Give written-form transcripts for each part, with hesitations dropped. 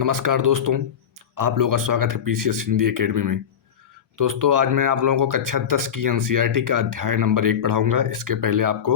नमस्कार दोस्तों, आप लोगों का स्वागत है पीसीएस हिंदी एकेडमी में। दोस्तों, आज मैं आप लोगों को कक्षा 10 की एनसीईआरटी का अध्याय नंबर 1 पढ़ाऊंगा। इसके पहले आपको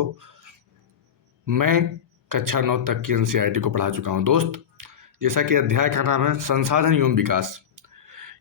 मैं कक्षा 9 तक की एनसीईआरटी को पढ़ा चुका हूं। दोस्त, जैसा कि अध्याय का नाम है संसाधन एवं विकास,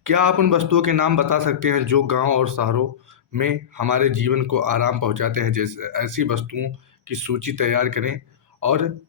क्या आप उन वस्तुओं के नाम बता सकते हैं जो गांव और शहरों में हमारे जीवन को आराम पहुंचाते हैं? जैसे ऐसी वस्तुओं की सूची तैयार करें और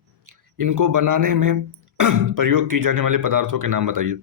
इनको बनाने में प्रयोग की जाने वाले पदार्थों के नाम बताइए।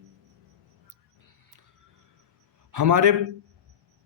हमारे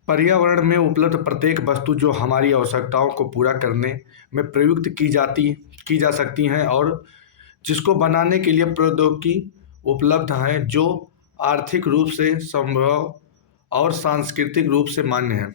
पर्यावरण में उपलब्ध प्रत्येक वस्तु जो हमारी आवश्यकताओं को पूरा करने में प्रयुक्त की जा सकती हैं और जिसको बनाने के लिए प्रौद्योगिकी उपलब्ध हैं, जो आर्थिक रूप से संभव और सांस्कृतिक रूप से मान्य है।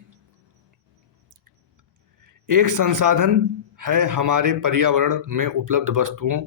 एक संसाधन है हमारे पर्यावरण में उपलब्ध वस्तुओं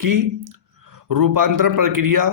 की रूपांतरण प्रक्रिया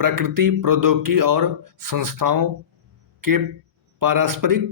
प्रकृति, प्रौद्योगिकी और संस्थाओं के पारस्परिक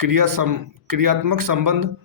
क्रियात्मक संबंध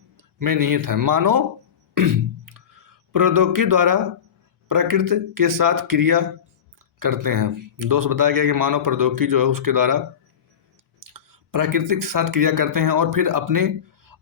में निहित है। मानव प्रौद्योगिकी द्वारा प्रकृति के साथ क्रिया करते हैं। दोस्त, बताया गया कि मानव प्रौद्योगिकी जो है उसके द्वारा प्रकृति के साथ क्रिया करते हैं और फिर अपने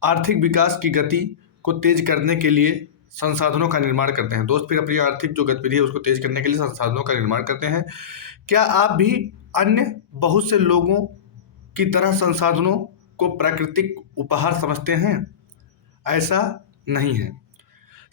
आर्थिक विकास की गति को तेज करने के लिए संसाधनों का निर्माण करते हैं। दोस्त, फिर अपनी आर्थिक जो गतिविधि है उसको तेज करने के लिए संसाधनों का निर्माण करते हैं। क्या आप भी अन्य बहुत से लोगों की तरह संसाधनों को प्राकृतिक उपहार समझते हैं? ऐसा नहीं है।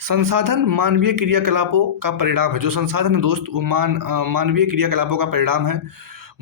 संसाधन मानवीय क्रियाकलापों का परिणाम है। जो संसाधन है दोस्त, वो मानवीय क्रियाकलापों का परिणाम है।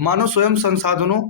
मानव स्वयं संसाधनों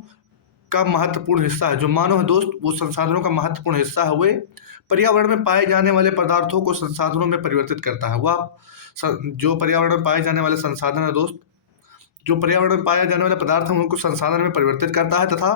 का महत्वपूर्ण हिस्सा है। जो मानव है दोस्त, वो संसाधनों का महत्वपूर्ण हिस्सा है। वे पर्यावरण में पाए जाने वाले पदार्थों को संसाधनों में परिवर्तित करता है। वह जो पर्यावरण में पाए जाने वाले संसाधन है दोस्त, जो पर्यावरण में पाए जाने वाले पदार्थ हैं उनको संसाधन में परिवर्तित करता है तथा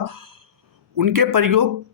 उनके प्रयोग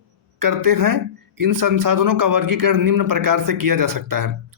करते हैं। इन संसाधनों का वर्गीकरण निम्न प्रकार से किया जा सकता है।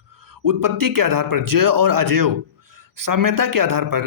उत्पत्ति के आधार पर जैव और अजैव, साम्यता के आधार पर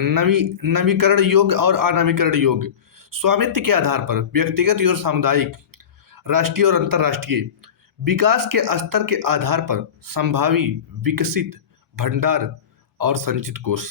नवीकरण योग्य और अनवीकरण योग्य, स्वामित्व के आधार पर व्यक्तिगत और सामुदायिक, राष्ट्रीय और अंतर्राष्ट्रीय, विकास के स्तर के आधार पर संभावी, विकसित, भंडार और संचित कोष।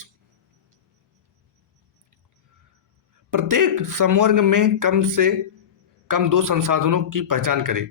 प्रत्येक समवर्ग में कम से कम 2 संसाधनों की पहचान करें।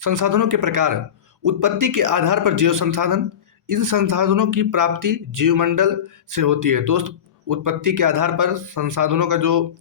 संसाधनों के प्रकार। उत्पत्ति के आधार पर जैव संसाधन, इन संसाधनों की प्राप्ति जीवमंडल से होती है। दोस्त, उत्पत्ति के आधार पर संसाधनों का जो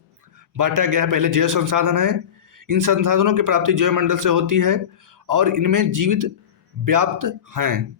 बांटा गया है, पहले जैव संसाधन है। इन संसाधनों की प्राप्ति जैवमंडल से होती है और इनमें जीवित व्याप्त हैं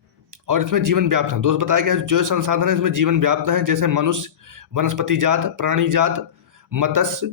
और इसमें जीवन व्याप्त है। दोस्त, बताया गया जो संसाधन है इसमें जीवन व्याप्त है, जैसे मनुष्य, वनस्पति जात, प्राणी जात, मत्स्य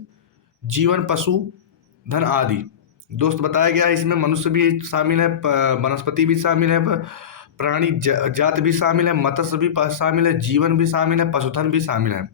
जीवन, पशु धन आदि। दोस्त, बताया गया है इसमें मनुष्य भी शामिल है, वनस्पति भी शामिल है, प्राणी जात भी शामिल है, मत्स्य भी शामिल है, जीवन भी शामिल है, पशुधन भी शामिल है।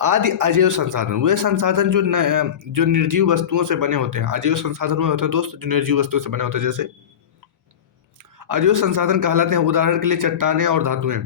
आदि अजैव संसाधन, वे संसाधन जो निर्जीव वस्तुओं से बने होते हैं। अजैव संसाधन वे होते हैं दोस्त जो निर्जीव वस्तुओं से बने होते हैं। जैसे अजैव संसाधन कहलाते हैं, उदाहरण के लिए चट्टानें और धातुएं।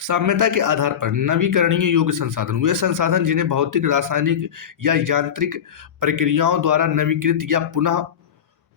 साम्यता के आधार पर नवीकरणीय योग्य संसाधन, वे संसाधन जिन्हें भौतिक, रासायनिक या यांत्रिक प्रक्रियाओं द्वारा नवीकृत या पुनः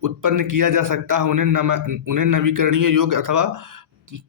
उत्पन्न किया जा सकता है, उन्हें नवीकरणीय योग्य अथवा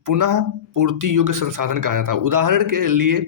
पुनः पूर्ति योग्य संसाधन कहा जाता है। उदाहरण के लिए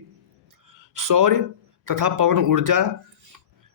सौर तथा पवन ऊर्जा,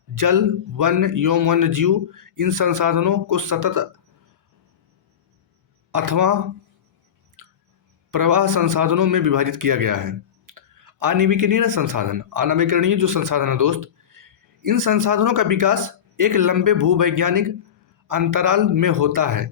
जल, वन एवं वन्य जीव, इन संसाधनों को सतत अथवा प्रवाह संसाधनों में विभाजित किया गया है। अनवीकरणीय संसाधन, अनवीकरणीय जो संसाधन है दोस्त, इन संसाधनों का विकास एक लंबे भूवैज्ञानिक अंतराल में होता है।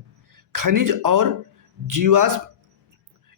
खनिज और जीवाश्म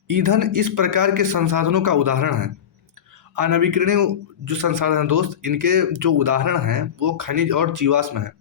ईंधन इस प्रकार के संसाधनों का उदाहरण है। अनवीकरणीय जो संसाधन है दोस्त, इनके जो उदाहरण हैं वो खनिज और जीवाश्म है।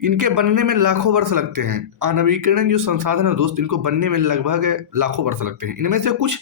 इनके बनने में लाखों वर्ष लगते हैं। अनवीकरणीय जो संसाधन है दोस्त, इनको बनने में लगभग लाखों वर्ष लगते हैं। इनमें से कुछ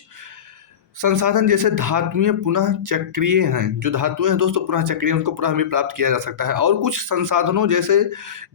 संसाधन जैसे धातुएं पुनः चक्रीय हैं। जो धातुएं हैं दोस्तों पुनः चक्रीय, उनको पुनः हमें प्राप्त किया जा सकता है। और कुछ संसाधनों जैसे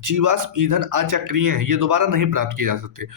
जीवाश्म ईंधन अचक्रीय हैं, ये दोबारा नहीं प्राप्त किए जा सकते,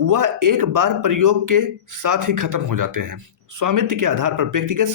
वह एक बार प्रयोग के साथ ही खत्म हो जाते हैं। स्वामित्व के आधार पर व्यक्तिगत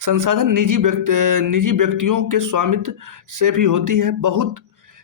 संसाधन निजी व्यक्तियों के स्वामित्व से भी होती है। बहुत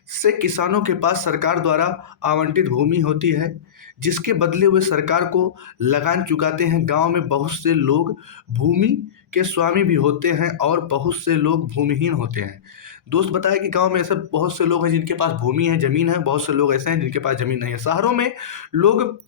से किसानों के पास सरकार द्वारा आवंटित भूमि होती है, जिसके बदले वे सरकार को लगान चुकाते हैं। गांव में बहुत से लोग भूमि के स्वामी भी होते हैं और बहुत से लोग भूमिहीन होते हैं। दोस्त बताया कि गांव में ऐसे बहुत से लोग हैं जिनके पास भूमि है, जमीन है, बहुत से लोग ऐसे हैं जिनके पास जमीन नहीं है। शहरों में लोग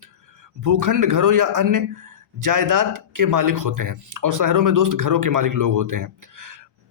भूखंड घरों या अन्य जायदाद के मालिक होते हैं, और शहरों में दोस्त घरों के मालिक लोग होते हैं।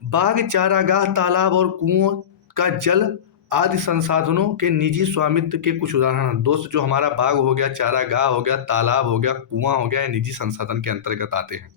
बाग, चारागाह, तालाब और कुओं का जल आदि संसाधनों के निजी स्वामित्व के कुछ उदाहरण हैं। दोस्त, जो हमारा बाग हो गया, चारागाह हो गया, तालाब हो गया, कुआं हो गया, ये निजी संसाधन के अंतर्गत आते हैं।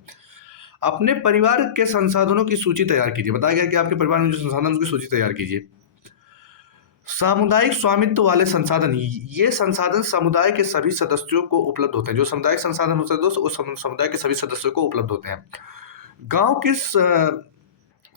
अपने परिवार के संसाधनों की सूची तैयार कीजिए। बताया गया कि आपके परिवार में जो संसाधन उसकी सूची तैयार कीजिए। सामुदायिक स्वामित्व वाले संसाधन, ये संसाधन समुदाय के सभी सदस्यों को उपलब्ध होते हैं। जो सामुदायिक संसाधन होते हैं दोस्त, वो समुदाय के सभी सदस्यों को उपलब्ध होते हैं। गांव की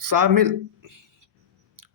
शामिल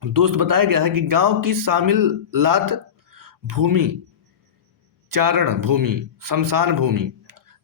दोस्त बताया गया है कि गांव की शामिलात भूमि, चारण भूमि, शमशान भूमि,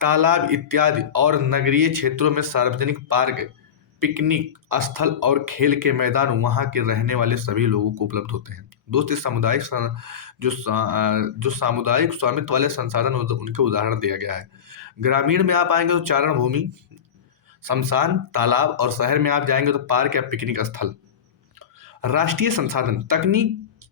तालाब इत्यादि और नगरीय क्षेत्रों में सार्वजनिक पार्क, पिकनिक स्थल और खेल के मैदान वहां के रहने वाले सभी लोगों को उपलब्ध होते हैं। दोस्त, इस जो सामुदायिक स्वामित्व वाले संसाधन उनके उदाहरण दिया गया है। ग्रामीण में आप आएंगे तो चारण भूमि, शमशान, तालाब, और शहर में आप जाएंगे तो पार्क या पिकनिक स्थल। राष्ट्रीय संसाधन,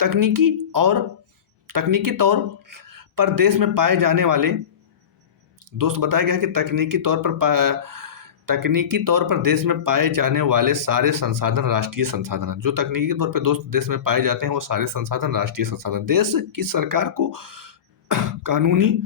तकनीकी तौर पर देश में पाए जाने वाले, दोस्त बताया गया है कि तकनीकी तौर पर देश में पाए जाने वाले सारे संसाधन राष्ट्रीय संसाधन हैं। जो तकनीकी तौर पर दोस्त देश में पाए जाते हैं वो सारे संसाधन राष्ट्रीय संसाधन। देश की सरकार को कानूनी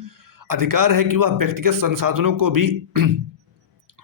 अधिकार है कि वह व्यक्तिगत संसाधनों को भी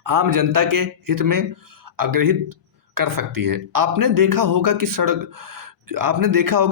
आम जनता के हित में अग्रहित कर सकती है। आपने देखा होगा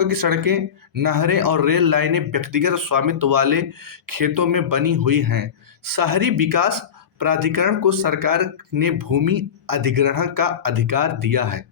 कि सड़कें, नहरें और रेल लाइनें व्यक्तिगत स्वामित्व वाले खेतों में बनी हुई हैं। शहरी विकास प्राधिकरण को सरकार ने भूमि अधिग्रहण का अधिकार दिया है।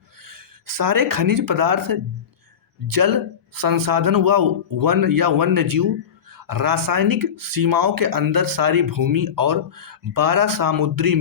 सारे खनिज पदार्थ, जल संसाधन व वन या वन्य जीव रासायनिक सीमाओं के अंदर सारी भूमि और 12 समुद्री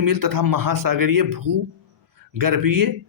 मील तथा महासागरीय, भूगर्भीय,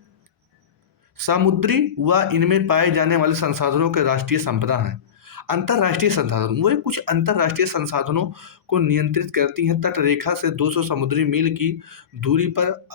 समुद्री व इनमें पाए जाने वाले संसाधनों के राष्ट्रीय संपदा हैं। अंतर्राष्ट्रीय संसाधन, वो कुछ अंतर्राष्ट्रीय संसाधनों को नियंत्रित करती हैं। तट रेखा से 200 समुद्री मील की दूरी पर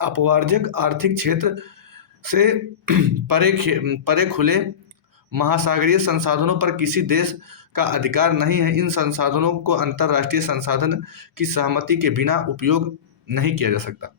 अपवार्जक आर्थिक क्षेत्र से परे खुले महासागरीय संसाधनों पर किसी देश का अधिकार नहीं है। इन संसाधनों को अंतर्राष्ट्रीय संसाधन की सहमति के बिना उपयोग नहीं किया जा सकता।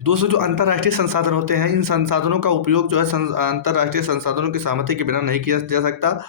दोस्तों, जो अंतर्राष्ट्रीय संसाधन होते हैं, इन संसाधनों का उपयोग जो है अंतर्राष्ट्रीय संसाधनों की सहमति के बिना नहीं किया जा सकता।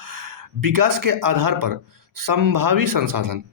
विकास के आधार पर संभावी संसाधन,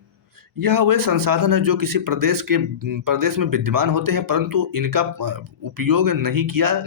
यह वे संसाधन है जो किसी प्रदेश में विद्यमान होते हैं परंतु इनका उपयोग नहीं किया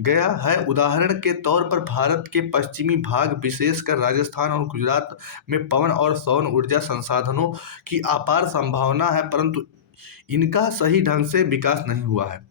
गया है। उदाहरण के तौर पर भारत के पश्चिमी भाग, विशेषकर राजस्थान और गुजरात में पवन और सौर ऊर्जा संसाधनों की अपार संभावना है परंतु इनका सही ढंग से विकास नहीं हुआ है।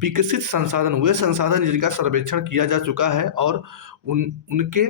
विकसित संसाधन, वे संसाधन जिनका सर्वेक्षण किया जा चुका है और उनके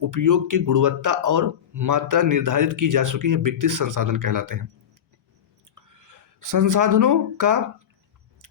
उपयोग की गुणवत्ता और मात्रा निर्धारित की जा चुकी है, विकसित संसाधन कहलाते हैं। संसाधनों का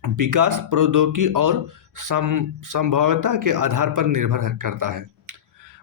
विकास प्रौद्योगिकी और संभाव्यता के आधार पर निर्भर करता है।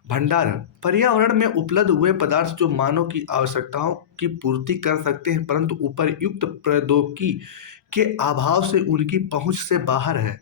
भंडारण, पर्यावरण में उपलब्ध वे पदार्थ जो मानव की आवश्यकताओं की पूर्ति कर सकते हैं परंतु उपर्युक्त प्रौद्योगिकी के अभाव से उनकी पहुंच से बाहर है।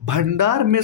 भंडार में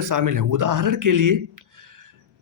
शामिल है, उदाहरण के लिए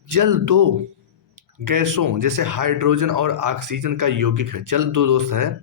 जल दो गैसों जैसे हाइड्रोजन और ऑक्सीजन का यौगिक है। जल दो दोस्त है,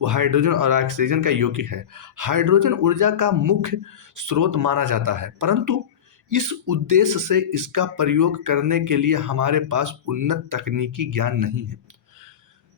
वो हाइड्रोजन और ऑक्सीजन का यौगिक है। हाइड्रोजन ऊर्जा का मुख्य स्रोत माना जाता है परंतु इस उद्देश्य से इसका प्रयोग करने के लिए हमारे पास उन्नत तकनीकी ज्ञान नहीं है।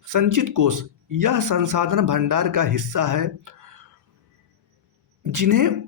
संचित कोष, यह संसाधन भंडार का हिस्सा है जिन्हें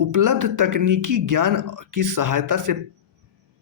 उपलब्ध तकनीकी ज्ञान की सहायता से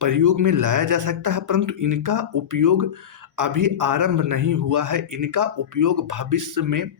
प्रयोग में लाया जा सकता है परंतु इनका उपयोग अभी आरंभ नहीं हुआ है। इनका उपयोग भविष्य में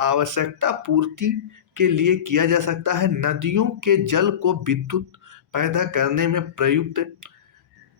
आवश्यकता पूर्ति के लिए किया जा सकता है। नदियों के जल को विद्युत पैदा करने में प्रयुक्त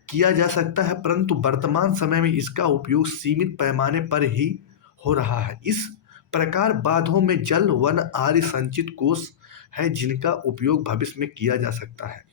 किया जा सकता है परंतु वर्तमान समय में इसका उपयोग सीमित पैमाने पर ही हो रहा है। इस प्रकार बांधों में जल, वन आदि संचित कोष है जिनका उपयोग भविष्य में किया जा सकता है।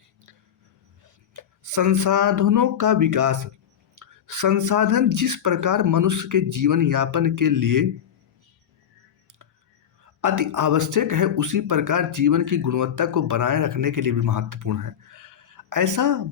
संसाधनों का विकास। संसाधन जिस प्रकार मनुष्य के जीवन यापन के लिए अति आवश्यक है, उसी प्रकार जीवन की गुणवत्ता को बनाए रखने के लिए भी महत्वपूर्ण है। ऐसा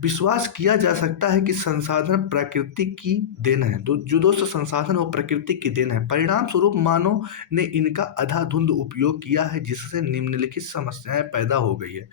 विश्वास किया जा सकता है कि संसाधन प्रकृति की देन है। जो दोस्त संसाधन वो प्रकृति की देन है। परिणाम स्वरूप मानव ने इनका अंधाधुंध उपयोग किया है, जिससे निम्नलिखित समस्याएं पैदा हो गई है।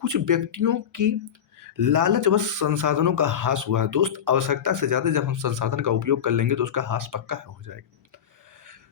कुछ व्यक्तियों की लालचवश संसाधनों का ह्रास हुआ है। दोस्त, आवश्यकता से ज्यादा जब हम संसाधन का उपयोग कर लेंगे तो उसका ह्रास पक्का हो जाएगा।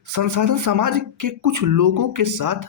संसाधन समाज के कुछ लोगों के साथ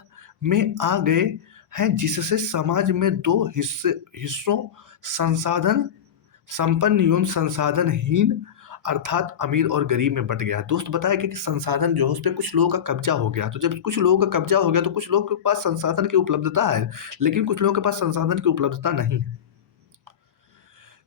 में आ गए हैं, जिससे समाज में दो हिस्सों संसाधन संपन्न एवं संसाधनहीन अर्थात अमीर और गरीब में बट गया। दोस्त, बताया कि संसाधन जो है उस पर कुछ लोगों का कब्जा हो गया। तो जब कुछ लोगों का कब्जा हो गया तो कुछ लोगों के पास संसाधन की उपलब्धता है, लेकिन कुछ लोगों के पास संसाधन की उपलब्धता नहीं है।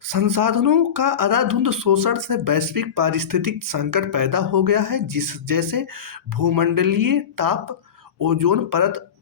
संसाधनों का अंधाधुंध शोषण से वैश्विक पारिस्थितिक संकट पैदा हो गया है, जैसे भूमंडलीय ताप, ओजोन परत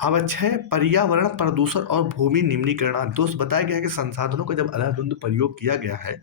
अवक्षय, पर्यावरण प्रदूषण और भूमि निम्नीकरण। दोस्त, बताया गया है कि संसाधनों का जब अंधाधुंध प्रयोग किया गया है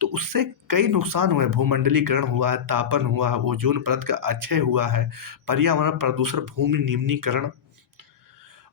तो उससे कई नुकसान हुए। भूमंडलीकरण हुआ है, तापन हुआ है, ओजोन परत का क्षय हुआ है, पर्यावरण प्रदूषण, भूमि निम्नीकरण।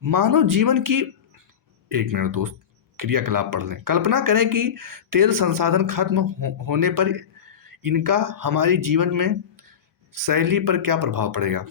मानव जीवन की, एक मिनट दोस्त, क्रियाकलाप पढ़ लें। कल्पना करें कि तेल संसाधन खत्म होने पर इनका हमारे जीवन में शैली पर क्या प्रभाव पड़ेगा।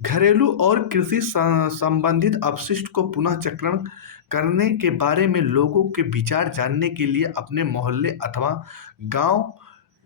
घरेलू और कृषि संबंधित अपशिष्ट को पुनः चक्रण करने के बारे में लोगों के विचार जानने के लिए अपने मोहल्ले अथवा गांव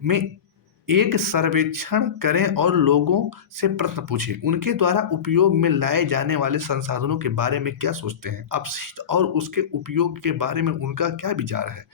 में एक सर्वेक्षण करें और लोगों से प्रश्न पूछें, उनके द्वारा उपयोग में लाए जाने वाले संसाधनों के बारे में क्या सोचते हैं, अपशिष्ट और उसके उपयोग के बारे में उनका क्या विचार है।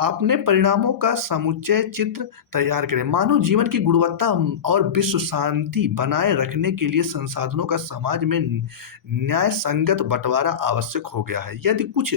अपने परिणामों का समुच्चय चित्र तैयार करें। मानव जीवन की गुणवत्ता और विश्व शांति बनाए रखने के लिए संसाधनों का समाज में न्याय संगत बंटवारा आवश्यक हो गया है। यदि कुछ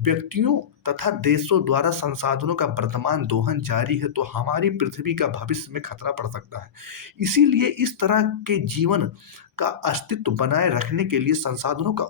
व्यक्तियों तथा देशों द्वारा संसाधनों का वर्तमान दोहन जारी है तो हमारी पृथ्वी का भविष्य में खतरा पड़ सकता है। इसीलिए इस तरह के जीवन का अस्तित्व बनाए रखने के लिए संसाधनों का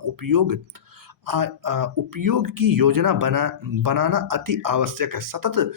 उपयोग की योजना बनाना अति आवश्यक है। सतत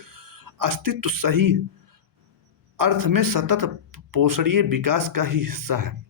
अस्तित्व सही अर्थ में सतत पोषणीय विकास का ही हिस्सा है।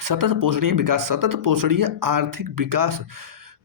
सतत पोषणीय विकास, सतत पोषणीय आर्थिक विकास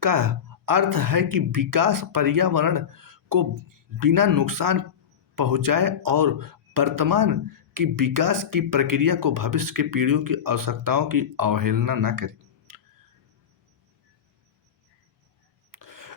का अर्थ है कि विकास पर्यावरण को बिना नुकसान पहुंचाए और वर्तमान की विकास की प्रक्रिया को भविष्य की पीढ़ियों की आवश्यकताओं की अवहेलना न करे।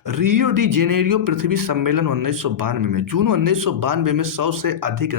रियो डी जेनेरियो पृथ्वी सम्मेलन 1992 में, जून 1992 में 100 से अधिक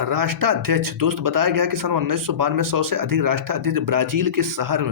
राष्ट्राध्यक्ष, दोस्त बताया गया कि सन 1992 में 100 से अधिक राष्ट्राध्यक्ष ब्राजील के शहर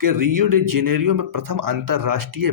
के रियो डी जेनेरियो में प्रथम अंतरराष्ट्रीय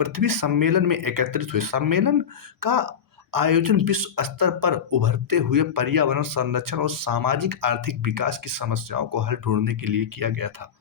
पृथ्वी सम्मेलन में एकत्रित हुए। सम्मेलन का आयोजन विश्व स्तर पर उभरते हुए पर्यावरण संरक्षण और सामाजिक आर्थिक विकास की समस्याओं को हल ढूंढने के लिए किया गया था।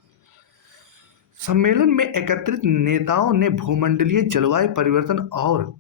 सम्मेलन में एकत्रित नेताओं ने भूमंडलीय जलवायु परिवर्तन और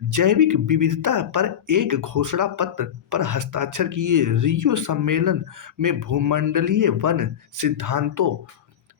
जैविक विविधता पर एक घोषणा पत्र पर हस्ताक्षर किए। रियो सम्मेलन में भूमंडलीय वन सिद्धांतों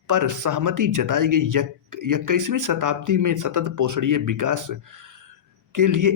पर सहमति जताई गई। 21वीं शताब्दी में सतत पोषणीय विकास के लिए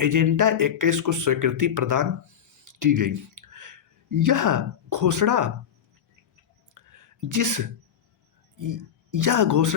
एजेंडा 21 को स्वीकृति प्रदान की गई। यह घोषणा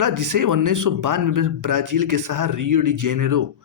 जिसे 1992 में ब्राजील के शहर रियो डी जेनेरो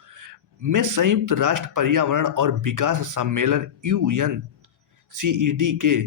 में संयुक्त राष्ट्र पर्यावरण और विकास सम्मेलन UNCED के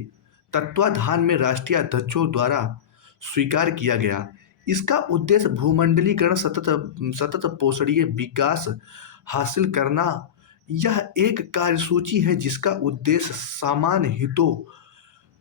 तत्वाधान में राष्ट्रीय अध्यक्षों द्वारा स्वीकार किया गया। इसका उद्देश्य भूमंडलीकरण, सतत पोषणीय विकास हासिल करना। यह एक कार्यसूची है जिसका उद्देश्य समान हितों,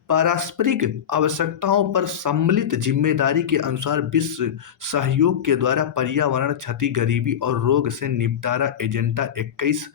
पारस्परिक आवश्यकताओं पर सम्मिलित जिम्मेदारी के अनुसार विश्व सहयोग के द्वारा पर्यावरण क्षति, गरीबी और रोग से निपटारा। एजेंडा 21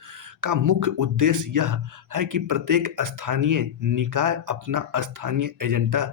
का मुख्य उद्देश्य यह है कि प्रत्येक स्थानीय निकाय अपना स्थानीय एजेंडा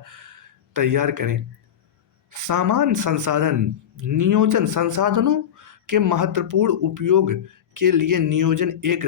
तैयार करें। समान संसाधन नियोजन, संसाधनों के महत्वपूर्ण उपयोग के लिए नियोजन एक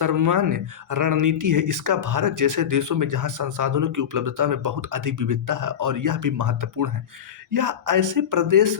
सर्वमान्य रणनीति है। इसका भारत जैसे देशों में जहां संसाधनों की उपलब्धता में बहुत अधिक विविधता है और यह भी महत्वपूर्ण है। यह ऐसे प्रदेश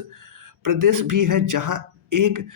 प्रदेश भी है जहां एक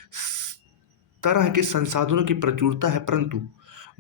तरह के संसाधनों की प्रचुरता है परंतु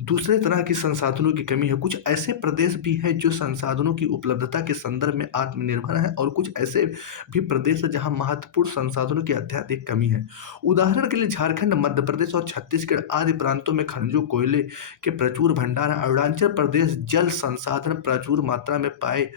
दूसरे तरह के संसाधनों की कमी है। कुछ ऐसे प्रदेश भी हैं जो संसाधनों की उपलब्धता के संदर्भ में आत्मनिर्भर हैं और कुछ ऐसे भी प्रदेश हैं जहां महत्वपूर्ण संसाधनों की अत्यधिक कमी है। उदाहरण के लिए झारखंड, मध्य प्रदेश और छत्तीसगढ़ आदि प्रांतों में खनिजों, कोयले के प्रचुर भंडार हैं। अरुणाचल प्रदेश जल संसाधन प्रचुर मात्रा में पाए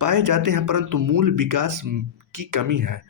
पाए जाते हैं परंतु मूल विकास की कमी है।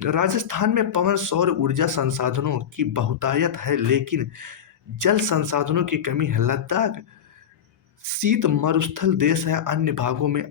राजस्थान में पवन सौर ऊर्जा संसाधनों की बहुतायत है लेकिन जल संसाधनों की कमी है। लद्दाख शीत मरुस्थल देश है, अन्य भागों में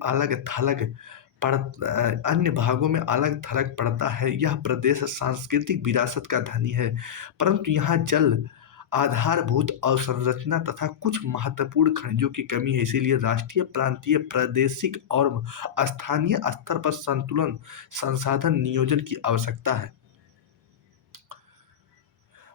अलग थलग पड़ता है। यह प्रदेश सांस्कृतिक विरासत का धनी है परंतु यहाँ जल आधारभूत अवसंरचना तथा कुछ महत्वपूर्ण खनिजों की कमी है। इसीलिए राष्ट्रीय, प्रांतीय, प्रादेशिक और स्थानीय स्तर पर संतुलन संसाधन नियोजन की आवश्यकता है।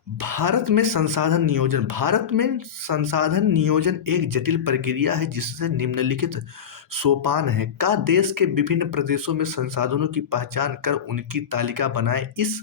भारत में संसाधन नियोजन एक जटिल प्रक्रिया है जिससे निम्नलिखित सोपान है का देश के विभिन्न प्रदेशों में संसाधनों की पहचान कर उनकी तालिका बनाए। इस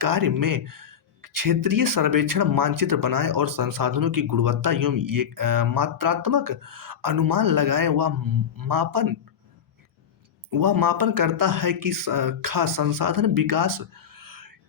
कार्य में क्षेत्रीय सर्वेक्षण, मानचित्र बनाए और संसाधनों की गुणवत्ता एवं मात्रात्मक अनुमान लगाए। वह मापन करता है कि खास संसाधन विकास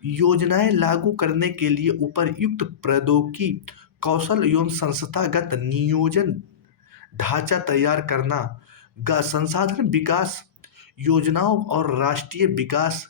योजनाएं लागू करने के लिए उपयुक्त प्रौद्योगिकी, कौशल एवं संस्थागत नियोजन ढांचा तैयार करना। संसाधन विकास योजनाओं और राष्ट्रीय विकास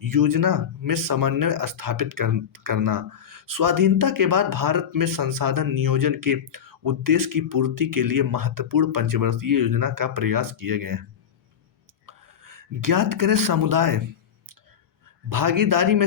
योजना में समन्वय स्थापित करना। स्वाधीनता के बाद भारत में संसाधन नियोजन के उद्देश्य की पूर्ति के लिए महत्वपूर्ण पंचवर्षीय योजना का प्रयास किए गए हैं। ज्ञात करें समुदाय भागीदारी में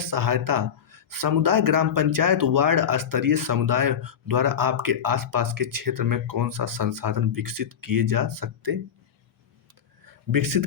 सहायता। समुदाय, ग्राम पंचायत, वार्ड स्तरीय समुदाय द्वारा आपके आसपास के क्षेत्र में कौन सा संसाधन विकसित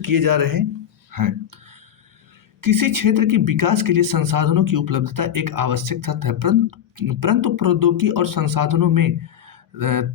किए जा रहे हैं। किसी क्षेत्र के विकास के लिए संसाधनों की उपलब्धता एक आवश्यक तथ्य है परंतु प्रौद्योगिकी और संसाधनों में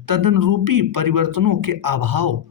तदनुरूपी परिवर्तनों के अभाव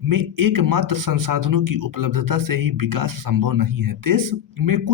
में एकमात्र संसाधनों की उपलब्धता से ही विकास संभव नहीं है। देश में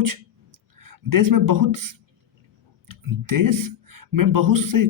बहुत से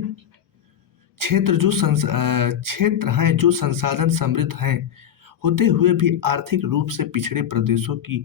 क्षेत्र हैं जो संसाधन समृद्ध हैं होते हुए भी आर्थिक रूप से पिछड़े प्रदेशों की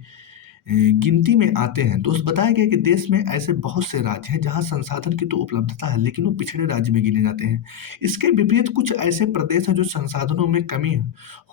गिनती में आते हैं। दोस्त, बताया गया कि देश में ऐसे बहुत से राज्य हैं जहां संसाधन की तो उपलब्धता है लेकिन वो पिछड़े राज्य में गिने जाते हैं। इसके विपरीत कुछ ऐसे प्रदेश हैं जो संसाधनों में कमी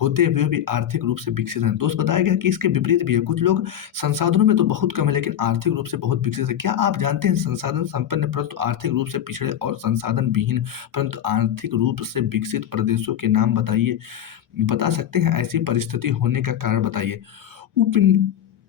होते हुए भी आर्थिक रूप से विकसित हैं। दोस्त, बताया गया कि इसके विपरीत भी है। कुछ लोग संसाधनों में तो बहुत कम है लेकिन आर्थिक रूप से बहुत विकसित है। क्या आप जानते हैं संसाधन संपन्न परंतु आर्थिक रूप से पिछड़े और संसाधन विहीन परंतु आर्थिक रूप से विकसित प्रदेशों के नाम बता सकते हैं? ऐसी परिस्थिति होने का कारण बताइए।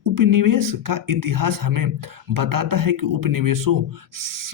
उपनिवेश का इतिहास हमें बताता है कि उपनिवेशों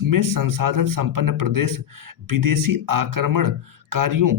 में संसाधन संपन्न प्रदेश विदेशी आक्रमणकारियों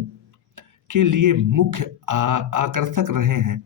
के लिए मुख्य आकर्षक रहे हैं।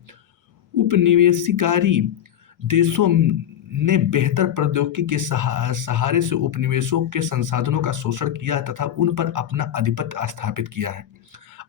उपनिवेशकारी देशों ने बेहतर प्रौद्योगिकी के सहारे से उपनिवेशों के संसाधनों का शोषण किया तथा उन पर अपना आधिपत्य स्थापित किया है।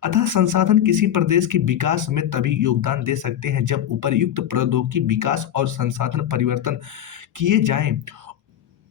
अतः संसाधन किसी प्रदेश के विकास में तभी योगदान दे सकते हैं जब उपर्युक्त प्रौद्योगिकी विकास और संसाधन परिवर्तन किए जाएं।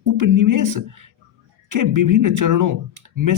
उपनिवेश के विभिन्न चरणों में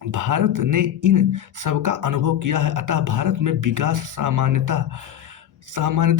भारत ने इन सबका अनुभव किया है। अतः भारत में विकास सामान्यता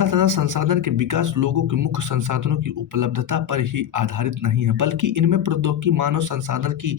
तथा संसाधन के विकास लोगों के मुख्य संसाधनों की उपलब्धता पर ही आधारित नहीं है बल्कि इनमें प्रौद्योगिकी, मानव संसाधन की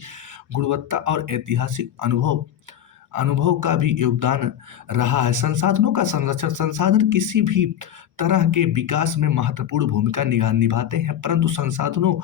गुणवत्ता और ऐतिहासिक अनुभव का भी योगदान रहा है। संसाधनों का संरक्षण। संसाधन किसी भी तरह के विकास में महत्वपूर्ण भूमिका निभाते हैं परंतु संसाधनों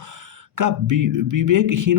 का विवेकहीन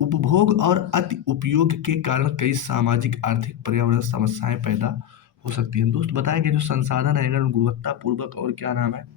उपभोग और अति उपयोग के कारण कई सामाजिक, आर्थिक, पर्यावरण समस्याएं पैदा हो सकती हैं। दोस्त, बताया गया जो संसाधन है अगर गुणवत्ता पूर्वक और क्या नाम है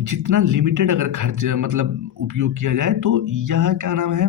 जितना लिमिटेड अगर खर्च उपयोग किया जाए तो यह क्या नाम है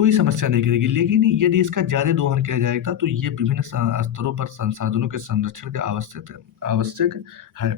कोई समस्या नहीं करेगी। लेकिन यदि इसका ज़्यादा दोहन किया जाएगा तो ये विभिन्न स्तरों पर संसाधनों के संरक्षण के आवश्यक आवश्यक है।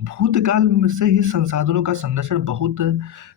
भूतकाल में से ही संसाधनों का संरक्षण बहुत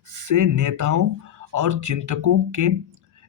से नेताओं और चिंतकों के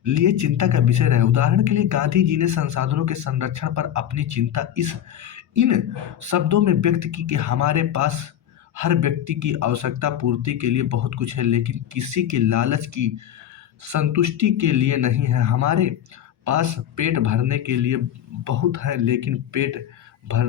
लिए चिंता का विषय रहा है। उदाहरण के लिए गांधी जी ने संसाधनों के संरक्षण पर अपनी चिंता इन शब्दों में व्यक्त की कि हमारे पास हर व्यक्ति की आवश्यकता पूर्ति के लिए बहुत कुछ है, लेकिन किसी की लालच की संतुष्टि के लिए नहीं है। हमारे पास पेट भरने के लिए बहुत है, लेकिन पेट भर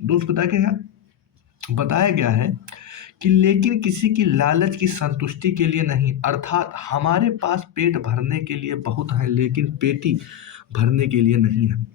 दोस्त बताया गया है कि लेकिन किसी की लालच की संतुष्टि के लिए नहीं, अर्थात हमारे पास पेट भरने के लिए बहुत है, लेकिन पेटी भरने के लिए नहीं है।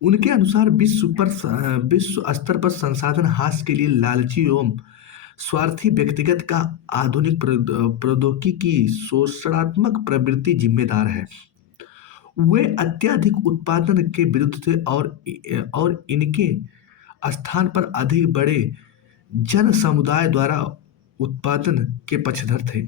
उनके अनुसार विश्व स्तर पर संसाधन हास के लिए लालची एवं स्वार्थी व्यक्तिगत का आधुनिक प्रौद्योगिकी की शोषणात्मक प्रवृत्ति जिम्मेदार है। वे अत्यधिक उत्पादन के विरुद्ध थे और इनके स्थान पर अधिक बड़े जन समुदाय द्वारा उत्पादन के पक्षधर थे।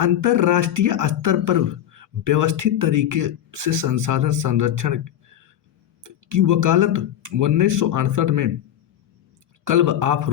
अंतरराष्ट्रीय स्तर पर व्यवस्थित तरीके से संसाधन संरक्षण की वकालत 1968 में क्लब ऑफ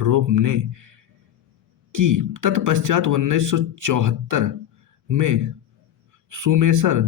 रोम ने की। तत्पश्चात 1974 में सुमेसर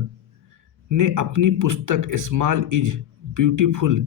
ने अपनी पुस्तक स्मॉल इज ब्यूटीफुल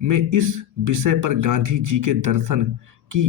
में इस विषय पर गांधी जी के दर्शन की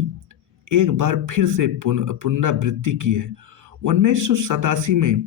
एक बार फिर से पुनरावृत्ति की है। 1987 में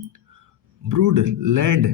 ब्रूडलैंड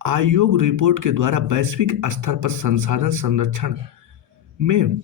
आयोग रिपोर्ट के द्वारा वैश्विक स्तर पर संसाधन संरक्षण में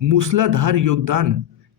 मूसलाधार योगदान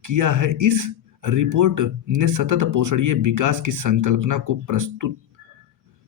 किया है। इस रिपोर्ट ने सतत पोषणीय विकास की संकल्पना को प्रस्तुत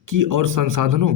की और संसाधनों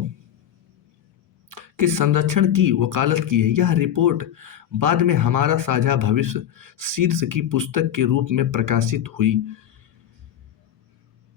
के संरक्षण की वकालत की है। यह रिपोर्ट बाद में हमारा साझा भविष्य शीर्षक की पुस्तक के रूप में प्रकाशित हुई।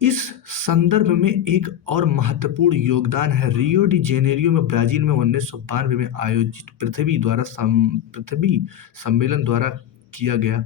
इस संदर्भ में एक और महत्वपूर्ण योगदान है रियो डी जेनेरियो में ब्राजील में 1992 में आयोजित पृथ्वी सम्मेलन द्वारा किया गया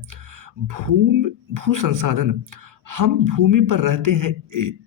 भू संसाधन। हम भूमि पर रहते हैं,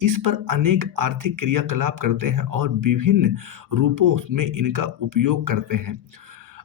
इस पर अनेक आर्थिक क्रियाकलाप करते हैं और विभिन्न रूपों में इनका उपयोग करते हैं।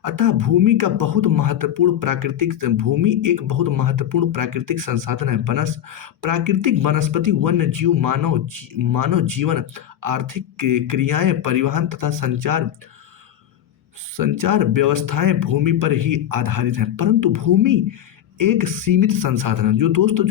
अतः भूमि एक बहुत महत्वपूर्ण प्राकृतिक संसाधन है। प्राकृतिक वनस्पति, वन्य जीव, मानव जीवन, आर्थिक क्रियाएं, परिवहन तथा संचार व्यवस्थाएं भूमि पर ही आधारित हैं। परंतु भूमि एक सीमित संसाधन है। जो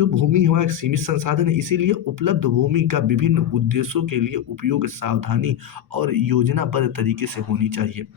भूमि है एक सीमित संसाधन है, इसीलिए उपलब्ध भूमि का विभिन्न उद्देश्यों के लिए उपयोग सावधानी और योजनाबद्ध तरीके से होनी चाहिए।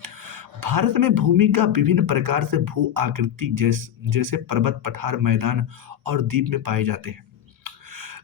भारत में भूमि का विभिन्न प्रकार से भू आकृति जैसे पर्वत, पठार, मैदान और द्वीप में पाए जाते हैं।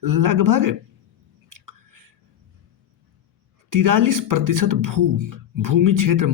लगभग 43% भूमि क्षेत्र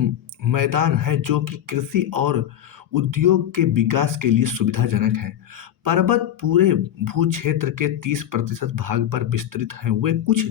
मैदान है, जो कि कृषि और उद्योग के विकास के लिए सुविधाजनक है। पर्वत पूरे भू क्षेत्र के 30% भाग पर विस्तृत हैं। वे कुछ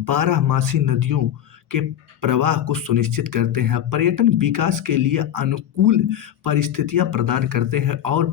12मासी नदियों के प्रवाह को सुनिश्चित करते हैं, पर्यटन विकास के लिए अनुकूल परिस्थितियां प्रदान करते हैं और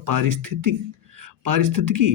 पारिस्थितिकी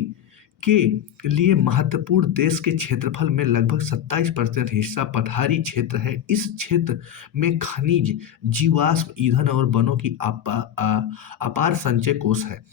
के लिए महत्वपूर्ण। देश के क्षेत्रफल में लगभग 27% हिस्सा पठारी क्षेत्र है। इस क्षेत्र में खनिज, जीवाश्म ईंधन और वनों की अपार संचय कोष है।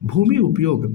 भूमि उपयोग।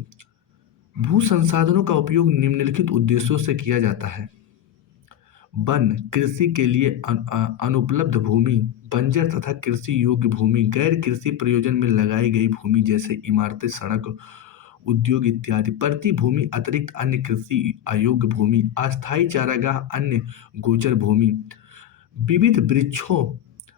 भू संसाधनों का उपयोग निम्नलिखित उद्देश्यों से किया जाता है। वन, कृषि के लिए अनुपलब्ध भूमि, बंजर तथा कृषि योग्य भूमि, गैर कृषि प्रयोजन में लगाई गई भूमि जैसे इमारतें, सड़क, उद्योग इत्यादि। परती भूमि अतिरिक्त अन्य कृषि अयोग्य भूमि, अस्थायी चारागाह, अन्य गोचर भूमि, विविध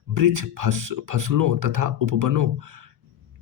वृक्ष फसलों तथा उपवनों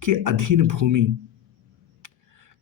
के अधीन भूमि,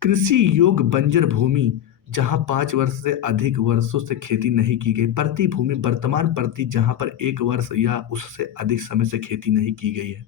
कृषि योग्य बंजर भूमि जहां 5 वर्ष से अधिक वर्षों से खेती नहीं की गई। परती भूमि, वर्तमान परती जहां पर 1 वर्ष या उससे अधिक समय से खेती नहीं की गई है।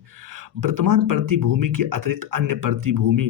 वर्तमान परती भूमि के अतिरिक्त अन्य परती भूमि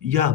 या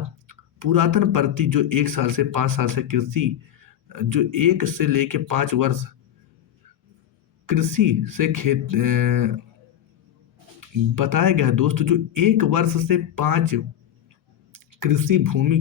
पुरातन परती जो 1 साल से 5 साल से कृषि, जो 1 से लेकर 5 वर्ष कृषि से बताया गया है दोस्तों, जो 1 वर्ष से 5 कृषि भूमि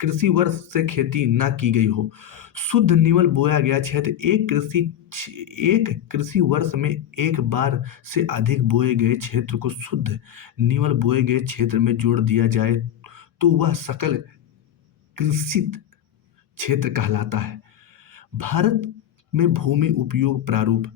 कृषि वर्ष से खेती न की गई हो। शुद्ध निवल बोया गया क्षेत्र एक कृषि वर्ष में एक बार से अधिक बोए गए क्षेत्र को शुद्ध निवल बोए गए क्षेत्र में जोड़ दिया जाए तो वह सकल कृषित क्षेत्र कहलाता है। भारत में भूमि उपयोग प्रारूप।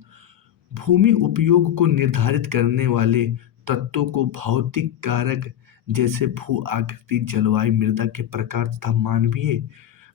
भूमि उपयोग को निर्धारित करने वाले तत्वों को भौतिक कारक जैसे भू आकृति, जलवायु, मृदा के प्रकार तथा मानवीय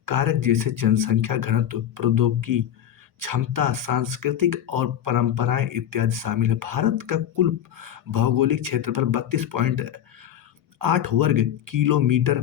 कारक जैसे जनसंख्या घनत्व, प्रौद्योगिकी क्षमता, सांस्कृतिक और परंपराएं इत्यादि शामिल है। भारत का कुल भौगोलिक क्षेत्रफल 32.8 वर्ग किलोमीटर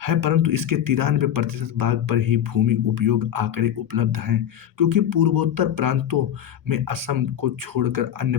है, परंतु इसके 93% भाग पर ही भूमि उपयोग आंकड़े उपलब्ध हैं, क्योंकि पूर्वोत्तर प्रांतों में असम को छोड़कर अन्य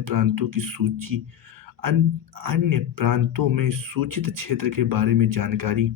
प्रांतों में सूचित क्षेत्र के बारे में जानकारी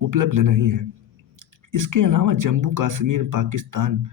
उपलब्ध नहीं है। इसके अलावा जम्मू कश्मीर, पाकिस्तान,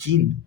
चीन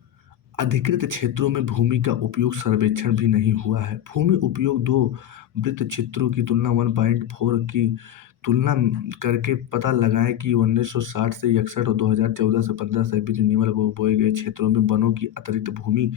अधिकृत क्षेत्रों में भूमि का उपयोग सर्वेक्षण भी नहीं हुआ है। भूमि उपयोग दो वृत्त चित्रों की तुलना 1.4 की तुलना करके पता लगाएं कि 1960 से 61 और 2014 से 15 से बीच निवल बोए गए क्षेत्रों में वनों की अतिरिक्त भूमि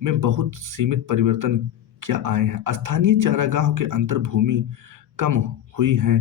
में बहुत सीमित परिवर्तन क्या आए हैं। स्थानीय चारागाहों के अंतर भूमि कम हुई है।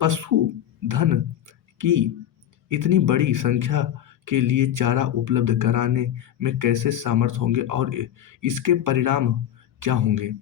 पशुधन की इतनी बड़ी संख्या के लिए चारा उपलब्ध कराने में कैसे समर्थ होंगे और इसके परिणाम क्या होंगे।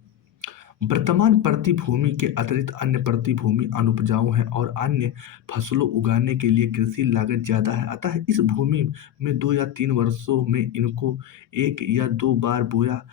वर्तमान प्रति भूमि के अतिरिक्त अन्य प्रति भूमि अनुपजाऊ है और अन्य फसलों उगाने के लिए कृषि लागत ज्यादा है, अतः इस भूमि में 2 या 3 वर्षों में इनको 1 या 2 बार बोया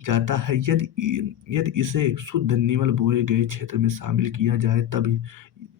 जाता है। यदि इसे शुद्ध निवल बोए गए क्षेत्र में शामिल किया जाए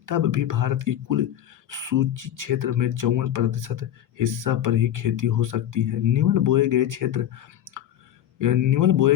तब भी भारत की कुल सूची क्षेत्र में 54% हिस्सा पर ही खेती हो सकती है। निवल बोए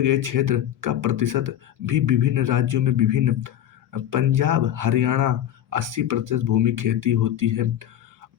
गए क्षेत्र का प्रतिशत भी विभिन्न राज्यों में विभिन्न। पंजाब, हरियाणा 80% भूमि खेती होती है,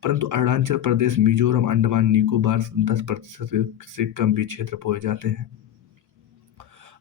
परंतु अरुणाचल प्रदेश, मिजोरम, अंडमान निकोबार 10% से कम भी क्षेत्र बोए जाते हैं।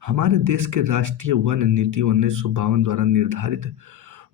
हमारे देश के राष्ट्रीय वन नीति 1952 द्वारा निर्धारित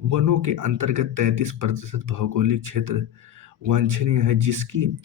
वनों के अंतर्गत 33% भौगोलिक क्षेत्र वांछनीय है, जिसकी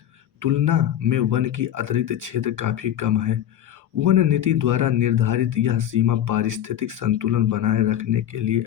तुलना में वन की अतिरिक्त क्षेत्र काफी कम है। वन नीति द्वारा निर्धारित यह सीमा पारिस्थितिक संतुलन बनाए रखने के लिए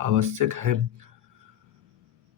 आवश्यक है।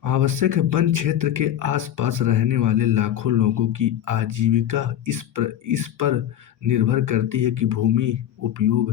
वन क्षेत्र के आसपास रहने वाले लाखों लोगों की आजीविका इस पर निर्भर करती है कि भूमि उपयोग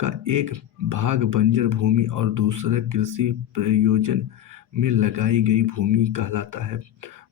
का एक भाग बंजर भूमि और दूसरा कृषि प्रयोजन में लगाई गई भूमि कहलाता है।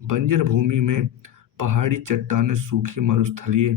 बंजर भूमि में पहाड़ी चट्टानें, सूखी मरुस्थलीय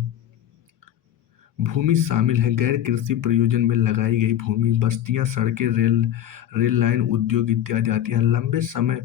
भूमि शामिल है। गैर कृषि प्रयोजन में लगाई गई भूमि बस्तियां, सड़कें, रेल लाइन, उद्योग इत्यादि आती हैं। लंबे समय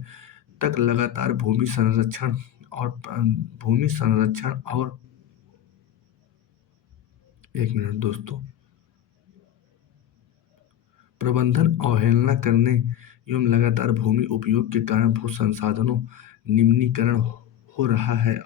तक लगातार भूमि संरक्षण और एक मिनट दोस्तों प्रबंधन अवहेलना करने एवं लगातार भूमि उपयोग के कारण भू संसाधनों निम्नीकरण हो रहा है।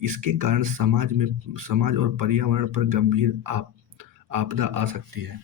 इसके कारण समाज और पर्यावरण पर गंभीर आपदा आ सकती है।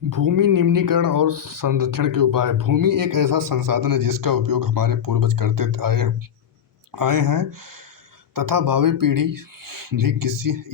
भूमि निम्नीकरण और संरक्षण के उपाय। भूमि एक ऐसा संसाधन है जिसका उपयोग हमारे पूर्वज करते आए हैं तथा भावी पीढ़ी भी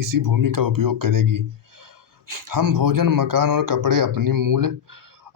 इसी भूमि का उपयोग करेगी। हम भोजन, मकान और कपड़े अपनी मूल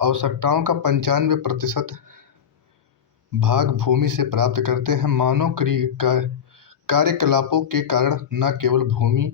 आवश्यकताओं का 95% भाग भूमि से प्राप्त करते हैं। मानव कार्यकलापों के कारण न केवल भूमि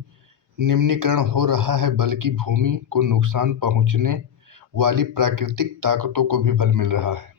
निम्नीकरण हो रहा है, बल्कि भूमि को नुकसान पहुंचने वाली प्राकृतिक ताकतों को भी बल मिल रहा है।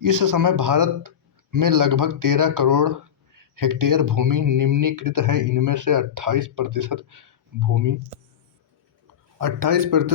इस समय भारत में लगभग 13 करोड़ हेक्टेयर भूमि निम्नीकृत है। इनमें से 28%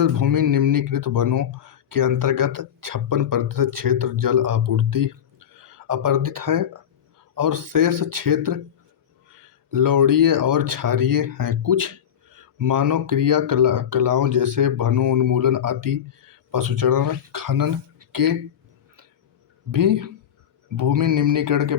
भूमि निम्नीकृत वनों के अंतर्गत, 56% क्षेत्र जल आपूर्ति अपर्दित है और शेष क्षेत्र लवणीय और क्षारीय हैं। कुछ मानव कलाओं जैसे वनोन्मूलन, अति पशुचारण, खनन के भी भूमि निम्नीकरण के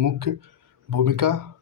मुख्य भूमिका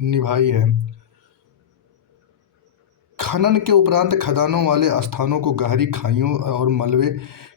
निभाई है। खनन के उपरांत खदानों वाले स्थानों को गहरी खाइयों और मलबे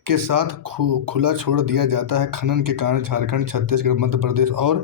के साथ खुला छोड़ दिया जाता है। खनन के कारण झारखंड, छत्तीसगढ़, मध्य प्रदेश और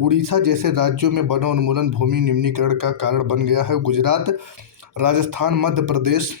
उड़ीसा जैसे राज्यों में वनोन्मूलन भूमि निम्नीकरण का कारण बन गया है। गुजरात, राजस्थान, मध्य प्रदेश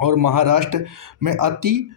और महाराष्ट्र में अति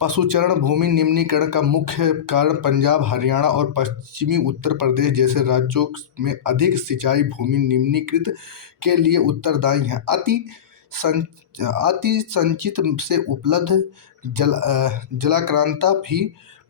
पशुचारण भूमि निम्नीकरण का मुख्य कारण पंजाब, हरियाणा और पश्चिमी उत्तर प्रदेश जैसे राज्यों में अधिक सिंचाई भूमि निम्नीकृत के लिए उत्तरदायी है। अति संचित से उपलब्ध जलाक्रांता भी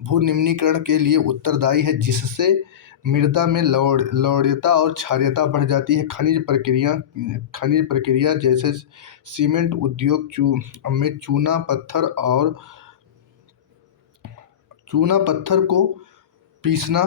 भू निम्नीकरण के लिए उत्तरदायी है, जिससे मृदा में लवणता और क्षारीयता बढ़ जाती है। खनिज प्रक्रिया जैसे सीमेंट उद्योग में चूना पत्थर को पीसना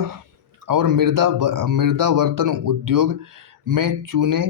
और मृदावर्तन उद्योग में चूने,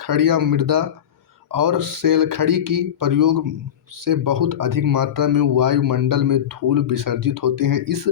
खड़िया मृदा और सेलखड़ी की प्रयोग से बहुत अधिक मात्रा में वायुमंडल में धूल विसर्जित होते हैं। इस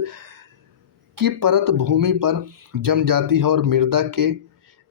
की परत भूमि पर जम जाती है और मृदा के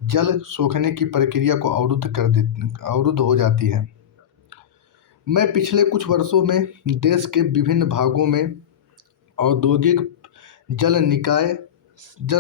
जल सोखने की प्रक्रिया को अवरुद्ध हो जाती है। मैं पिछले कुछ वर्षों में देश के विभिन्न भागों में औद्योगिक जल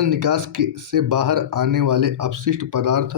निकास से बाहर आने वाले अपशिष्ट पदार्थ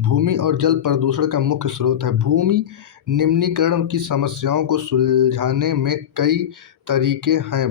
भूमि और जल प्रदूषण का मुख्य स्रोत है। भूमि निम्नीकरण की समस्याओं को सुलझाने में कई तरीके हैं।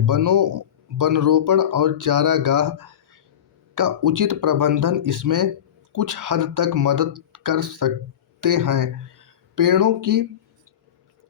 वनरोपण और चारागाह का उचित प्रबंधन इसमें कुछ हद तक मदद कर सकते हैं। पेड़ों की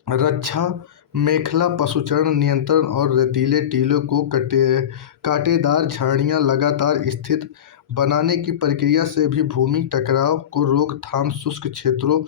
रक्षा, मेखला पशुचारण नियंत्रण और रेतीले टीलों को कांटेदार झाड़ियाँ लगातार स्थित बनाने की प्रक्रिया से भी भूमि टकराव को रोकथाम शुष्क क्षेत्रों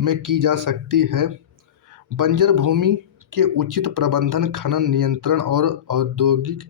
में की जा सकती है। बंजर भूमि के उचित प्रबंधन, खनन नियंत्रण और औद्योगिक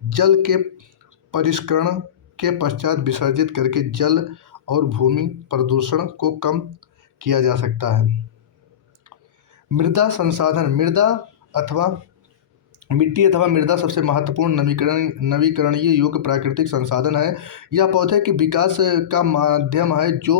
जल के परिष्करण के पश्चात विसर्जित करके जल और भूमि प्रदूषण को कम किया जा सकता है। मृदा संसाधन, मिट्टी अथवा मृदा सबसे महत्वपूर्ण नवीकरणीय योग्य प्राकृतिक संसाधन है। यह पौधे के विकास का माध्यम है जो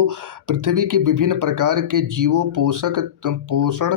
पृथ्वी के विभिन्न प्रकार के जीवों पोषण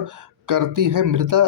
करती है। मृदा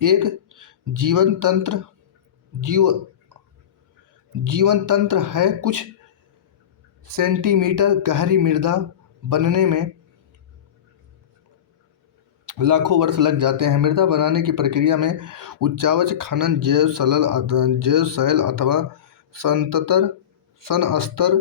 एक जीवन तंत्र है। कुछ सेंटीमीटर गहरी मृदा बनने में लाखों वर्ष लग जाते हैं। मृदा बनाने की प्रक्रिया में उच्चावच खनन, जैव शैल अथवा सनस्तर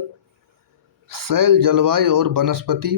शैल, जलवायु और वनस्पति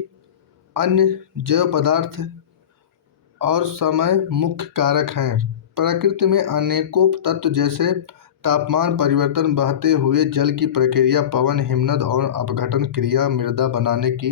अन्य जैव पदार्थ और समय मुख्य कारक हैं। प्रकृति में अनेकों तत्व जैसे तापमान परिवर्तन, बहते हुए जल की प्रक्रिया, पवन, हिमनद और अपघटन क्रिया मृदा बनाने की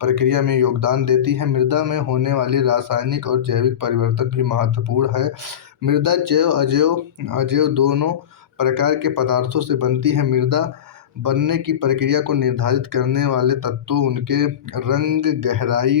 प्रक्रिया में योगदान देती है। मृदा में होने वाली रासायनिक और जैविक परिवर्तन भी महत्वपूर्ण है। मृदा जैव अजैव दोनों प्रकार के पदार्थों से बनती है। मृदा बनने की प्रक्रिया को निर्धारित करने वाले तत्वों उनके रंग, गहराई,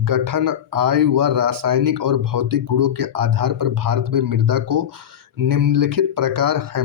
गठन, आयु व रासायनिक और भौतिक गुणों के आधार पर भारत में मृदा को निम्नलिखित प्रकार हैं।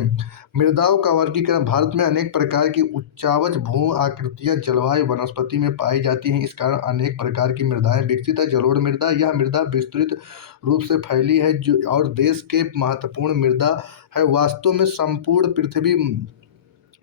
मृदाओं का वर्गीकरण। भारत में अनेक प्रकार की उच्चावच भू आकृतियाँ जलवायु वनस्पति में पाई जाती हैं। इस कारण अनेक प्रकार की मृदाएं विकसित है। जलोढ़ मृदा, यह मृदा विस्तृत रूप से फैली है और देश के महत्वपूर्ण मृदा है। वास्तव में संपूर्ण पृथ्वी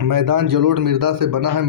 मैदान जलोढ़ मृदा से बना है।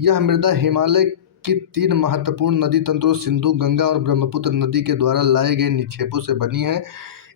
यह मृदा हिमालय की 3 महत्वपूर्ण नदी तंत्रों सिंधु, गंगा और ब्रह्मपुत्र नदी के द्वारा लाए गए निक्षेपों से बनी है।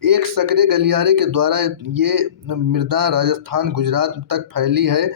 एक सक्रिय गलियारे के द्वारा ये मृदा राजस्थान, गुजरात तक फैली है।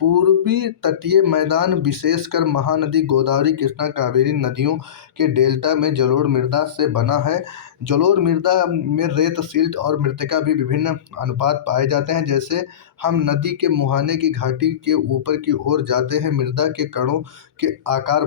पूर्वी तटीय मैदान विशेषकर महानदी गोदावरी, कृष्णा, कावेरी नदियों के डेल्टा में जलोढ़ मृदा से बना है। जलोढ़ मृदा में रेत, सिल्ट और मृत्तिका भी विभिन्न अनुपात पाए जाते हैं। जैसे हम नदी के मुहाने की घाटी के ऊपर की ओर जाते हैं, मृदा के कणों के आकार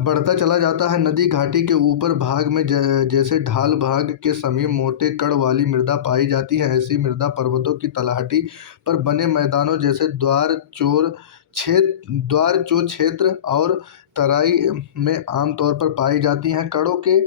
बढ़ता चला जाता है। नदी घाटी के ऊपर भाग में जैसे ढाल भाग के समीप मोटे कण वाली मृदा पाई जाती है। ऐसी मृदा पर्वतों की तलहटी पर बने मैदानों जैसे द्वार चोर क्षेत्र और तराई में आमतौर पर पाई जाती हैं। कणों के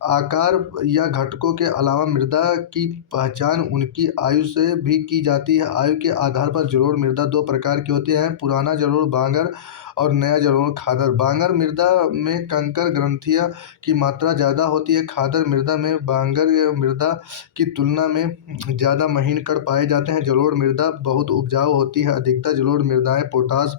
आकार या घटकों के अलावा मृदा की पहचान उनकी आयु से भी की जाती है। आयु के आधार पर जलोढ़ मृदा दो प्रकार की होती है, पुराना जलोढ़ बांगर और नया जलोढ़ खादर। बांगर मृदा में कंकड़ ग्रंथियां की मात्रा ज़्यादा होती है। खादर मृदा में बांगर मृदा की तुलना में ज़्यादा महीन कण पाए जाते हैं। जलोढ़ मृदा बहुत उपजाऊ होती है। अधिकतर जलोढ़ मृदाएं पोटाश,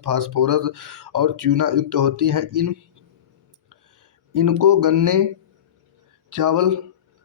फास्फोरस और चूना युक्त होती हैं। इनको गन्ने, चावल,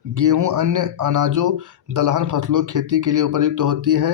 गेहूं, अन्य अनाजों, दलहन फसलों खेती के लिए उपयुक्त होती है।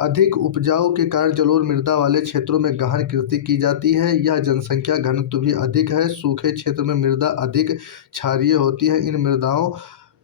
अधिक उपजाऊ के कारण जलोढ़ मृदा वाले क्षेत्रों में गहन कृषि की जाती है। यह जनसंख्या घनत्व भी अधिक है। सूखे क्षेत्र में मृदा अधिक क्षारीय होती है। इन मृदाओं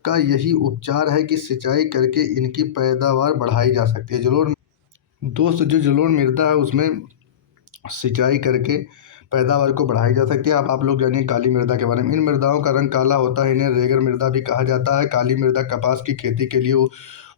का यही उपचार है कि सिंचाई करके इनकी पैदावार बढ़ाई जा सकती है। जलोढ़ दोस्त जो जलोढ़ मृदा है उसमें सिंचाई करके पैदावार को बढ़ाई जा सकती है। अब आप लोग जानिए काली मृदा के बारे में। इन मृदाओं का रंग काला होता है। इन्हें रेगड़ मृदा भी कहा जाता है। काली मृदा कपास की खेती के लिए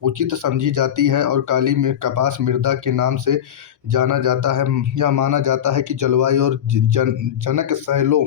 उचित समझी जाती है और काली कपास मृदा के नाम से जाना जाता है। यह माना जाता है कि जलवायु और जनक शैलों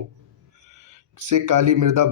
से काली मृदा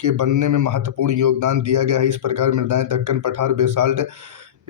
के बनने में महत्वपूर्ण योगदान दिया गया है। इस प्रकार मृदाएं दक्कन पठार बेसाल्ट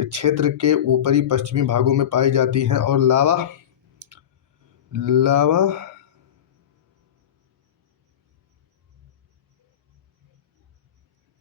क्षेत्र के ऊपरी पश्चिमी भागों में पाई जाती हैं और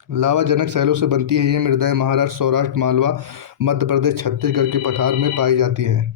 लावा जनक शैलों से बनती है। ये मृदाएं महाराष्ट्र, सौराष्ट्र, मालवा, मध्य प्रदेश, छत्तीसगढ़ के पठार में पाई जाती हैं।